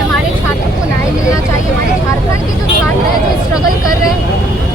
हमारे छात्रों को न्याय मिलना चाहिए। हमारे झारखंड के जो छात्र हैं, जो स्ट्रगल कर रहे हैं,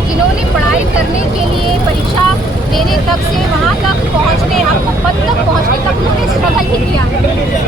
जिन्होंने पढ़ाई करने के लिए परीक्षा देने तक से वहाँ तक पहुँचने, आपको पद तक पहुँचने तक उन्होंने स्ट्रगल ही किया है।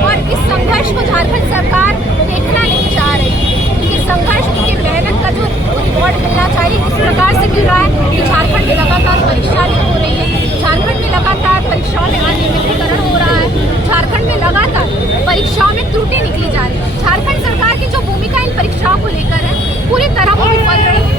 और इस संघर्ष को झारखंड सरकार देखना नहीं चाह रही। उनके संघर्ष, उनके मेहनत का जो रिवॉर्ड मिलना चाहिए इस प्रकार से मिल रहा है कि झारखंड में लगातार परीक्षा लीक हो रही है, झारखंड में लगातार परीक्षाओं में अनियमितीकरण हो रहा है, झारखंड में लगातार परीक्षाओं में त्रुटि निकली जा रही है। झारखंड सरकार की जो भूमिका इन परीक्षाओं को लेकर है पूरी तरह वो विफल रही है।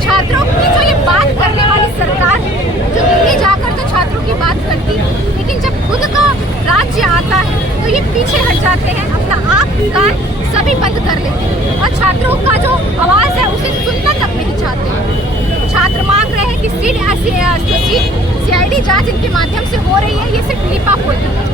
छात्रों की जो ये बात करने वाली सरकार है, जो दिल्ली जाकर तो छात्रों की बात करती, लेकिन जब खुद का राज्य आता है तो ये पीछे हट जाते हैं, अपना आँख कान सभी बंद कर लेते हैं और छात्रों का जो आवाज़ है उसे सुनना तक नहीं चाहते हैं। छात्र मांग रहे हैं कि CID जांच इनके माध्यम से हो रही है, ये सिर्फ लिपापोती है।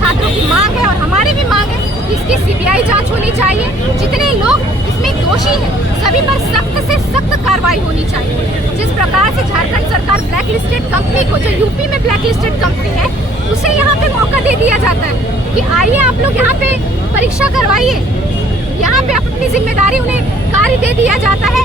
छात्रों की मांग है और हमारी भी मांग है कि इसकी CBI जांच होनी चाहिए। जितने लोग इसमें दोषी हैं सभी पर सख्त से सख्त कार्रवाई होनी चाहिए। जिस प्रकार से झारखंड सरकार ब्लैक लिस्टेड कंपनी को, जो यूपी में ब्लैक लिस्टेड कंपनी है, उसे यहाँ पे मौका दे दिया जाता है कि आइए आप लोग यहाँ पे परीक्षा करवाइए, यहाँ पे अपनी जिम्मेदारी उन्हें कार्य दे दिया जाता है।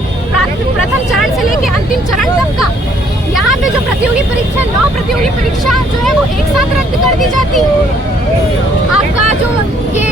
प्रथम चरण से लेकर अंतिम चरण तक का यहाँ पे जो प्रतियोगी परीक्षा, 9 प्रतियोगी परीक्षा जो है वो एक साथ रद्द कर दी जाती। आपका जो ये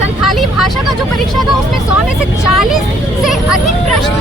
संथाली भाषा का जो परीक्षा था उसमें 100 में से 40 से अधिक प्रश्न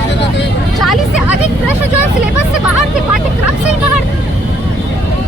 जो है सिलेबस से बाहर थे, पाठ्यक्रम से ही बाहर थे।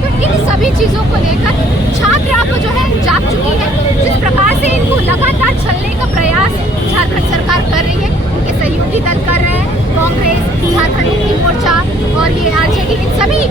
तो इन सभी चीजों को लेकर छात्र आप जो है जाग चुकी है। जिस प्रकार से इनको लगातार छलने का प्रयास झारखंड सरकार कर रही है, उनके सहयोगी दल कर रहे हैं, कांग्रेस, झारखंड मुक्ति मोर्चा और ये RJD, इन सभी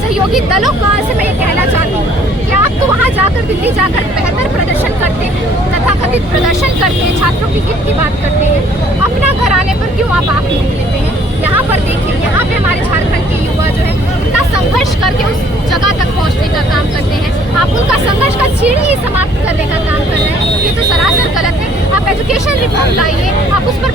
सहयोगी दलों का से मैं ये कहना चाहती हूँ कि आप तो वहाँ जाकर, दिल्ली जाकर बेहतर प्रदर्शन करते हैं, तथाकथित प्रदर्शन करते हैं, छात्रों की हित की बात करते हैं, अपना घर आने पर क्यों आप आँख मूंद लेते हैं? यहाँ पर देखिए, यहाँ पे हमारे झारखंड के युवा जो है इतना संघर्ष करके उस जगह तक पहुँचने का काम करते हैं। आप उनका संघर्ष का सीढ़ी ही समाप्त करने का काम कर रहे हैं, ये तो सरासर गलत है। आप एजुकेशन रिफॉर्म लाइए, आप उस पर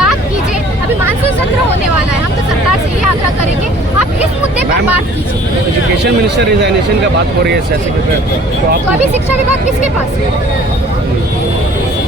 बात कीजिए। अभी मानसून सत्र होने वाला है, हम तो सरकार से ये आग्रह करेंगे आप इस मुद्दे पर बात कीजिए। एजुकेशन मिनिस्टर रिजाइनेशन का बात हो रही है तो अभी शिक्षा विभाग किसके पास है?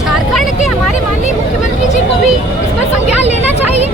झारखंड के हमारे माननीय मुख्यमंत्री जी को भी इस पर संज्ञान लेना चाहिए।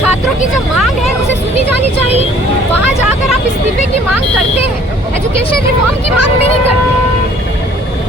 छात्रों की जो मांग है उसे सुनी जानी चाहिए। वहाँ जाकर आप इस्तीफे की मांग करते हैं, एजुकेशन रिफॉर्म की मांग नहीं करते,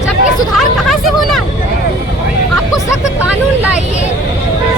जबकि सुधार कहाँ से होना? आपको सख्त कानून लाइए,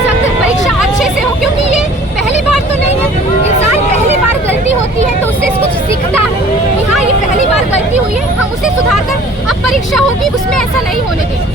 सख्त परीक्षा अच्छे से हो, क्योंकि ये पहली बार तो नहीं है। इंसान पहली बार गलती होती है तो उससे कुछ सीखता है कि हाँ ये पहली बार गलती हुई है, हम उसे सुधार कर अब परीक्षा होगी उसमें ऐसा नहीं होने देंगे।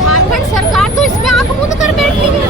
झारखंड सरकार तो इसमें आंख मूंद कर बैठी है।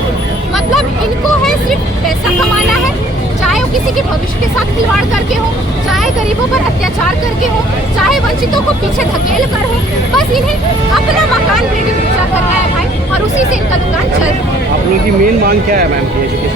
मतलब इनको है सिर्फ पैसा कमाना है, चाहे वो किसी के भविष्य के साथ खिलवाड़ करके हो, चाहे गरीबों पर अत्याचार करके हो, चाहे वंचितों को पीछे धकेल कर हो, बस इन्हें अपना मकान बेटे ऊंचा करना है भाई, और उसी से इनका दुकान चल रहा है। आप लोगों की मेन मांग क्या है मैम?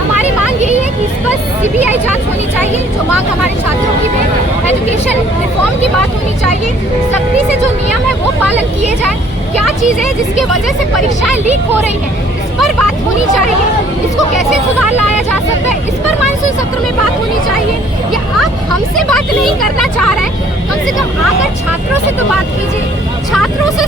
हमारी मांग यही है कि इस पर CBI जांच होनी चाहिए, जो मांग हमारे छात्रों की है। एजुकेशन रिफॉर्म की बात होनी चाहिए, सख्ती से जो नियम है वो पालन किए जाए। क्या चीज़ है जिसके वजह से परीक्षाएं लीक हो रही हैं, इस पर बात होनी चाहिए। इसको कैसे सुधार लाया जा सकता है, इस पर मानसून सत्र में बात होनी चाहिए। या आप हमसे बात नहीं करना चाह रहे हैं, कम से कम आकर छात्रों से तो बात कीजिए, छात्रों से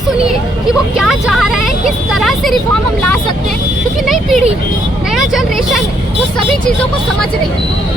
सुनिए कि वो क्या चाह रहे हैं, किस तरह से रिफॉर्म हम ला सकते हैं। क्योंकि नई पीढ़ी, नया जनरेशन वो सभी चीज़ों को समझ रही है।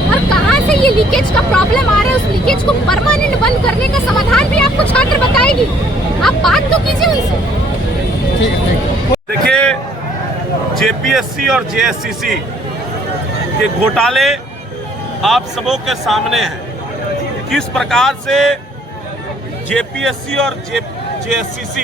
और कहाँ से ये लीकेज का प्रॉब्लम आ रहा है, उस लीकेज को परमानेंट बंद करने का समाधान भी आपको छात्र बताएगी। आप बात तो कीजिए उनसे। देखिए, JPSC और JSCC के घोटाले आप सबों के सामने हैं। किस प्रकार से JPSC और JSCC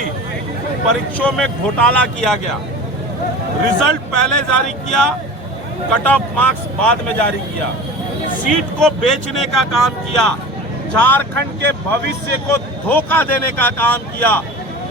परीक्षाओं में घोटाला किया गया, रिजल्ट पहले जारी किया, कट ऑफ मार्क्स बाद में जारी किया, सीट को बेचने का काम किया, झारखंड के भविष्य को धोखा देने का काम किया।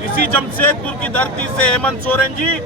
इसी जमशेदपुर की धरती से हेमंत सोरेन जी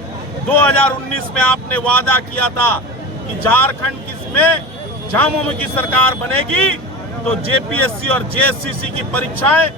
2019 में आपने वादा किया था कि झारखंड में झामुमो की सरकार बनेगी तो JPSC और JSCC की परीक्षाएं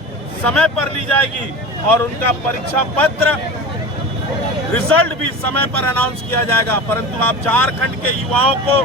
समय पर ली जाएगी। और उनका परीक्षा पत्र रिजल्ट भी समय पर अनाउंस किया जाएगा। परंतु आप झारखंड के युवाओं को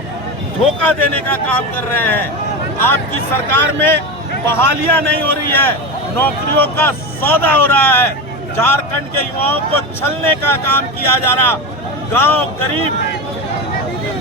धोखा देने का काम कर रहे हैं। आपकी सरकार में बहालियां नहीं हो रही है, नौकरियों का सौदा हो रहा है। झारखंड के युवाओं को छलने का काम किया जा रहा। गांव गरीब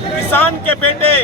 किसान के बेटे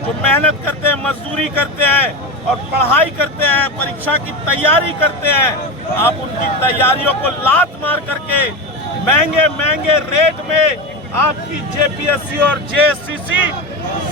जो मेहनत करते हैं, मजदूरी करते हैं और पढ़ाई करते हैं, परीक्षा की तैयारी करते हैं, आप उनकी तैयारियों को लात मार करके महंगे महंगे रेट में आपकी जेपीएससी और जेएससीसी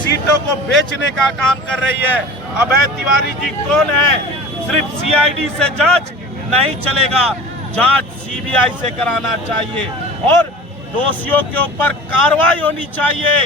सीटों को बेचने का काम कर रही है। अभय तिवारी जी कौन है? सिर्फ सीआईडी से जांच नहीं चलेगा, जांच सीबीआई से कराना चाहिए और दोषियों के ऊपर कार्रवाई होनी चाहिए।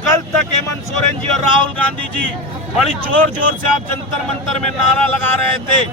कल तक हेमंत सोरेन जी और राहुल गांधी जी बड़ी जोर जोर से आप जंतर मंतर में नारा लगा रहे थे,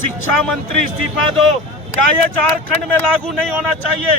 शिक्षा मंत्री इस्तीफा दो। क्या ये झारखंड में लागू नहीं होना चाहिए?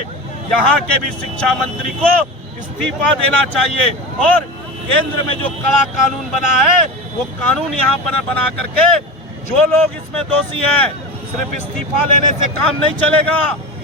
यहाँ के भी शिक्षा मंत्री को इस्तीफा देना चाहिए और केंद्र में जो कड़ा कानून बना है वो कानून यहाँ पर बना करके जो लोग इसमें दोषी हैं, सिर्फ इस्तीफा लेने से काम नहीं चलेगा,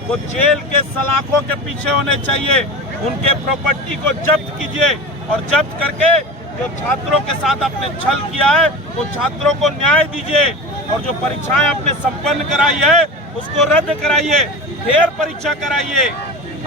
वो जेल के सलाखों के पीछे होने चाहिए। उनके प्रॉपर्टी को जब्त कीजिए और जब्त करके जो छात्रों के साथ आपने छल किया है वो छात्रों को न्याय दीजिए और जो परीक्षाएं आपने संपन्न कराई है उसको रद्द कराइए, फेयर परीक्षा कराइए।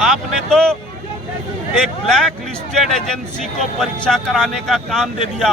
आपने तो एक ब्लैक लिस्टेड एजेंसी को परीक्षा कराने का काम दे दिया।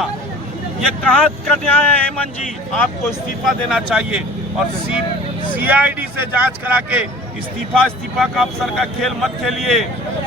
ये कहाँ का न्याय है हेमंत जी? आपको इस्तीफा देना चाहिए और सीआईडी से जांच करा के इस्तीफा का अफसर का खेल मत खेलिए,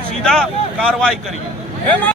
सीधा कार्रवाई करिए।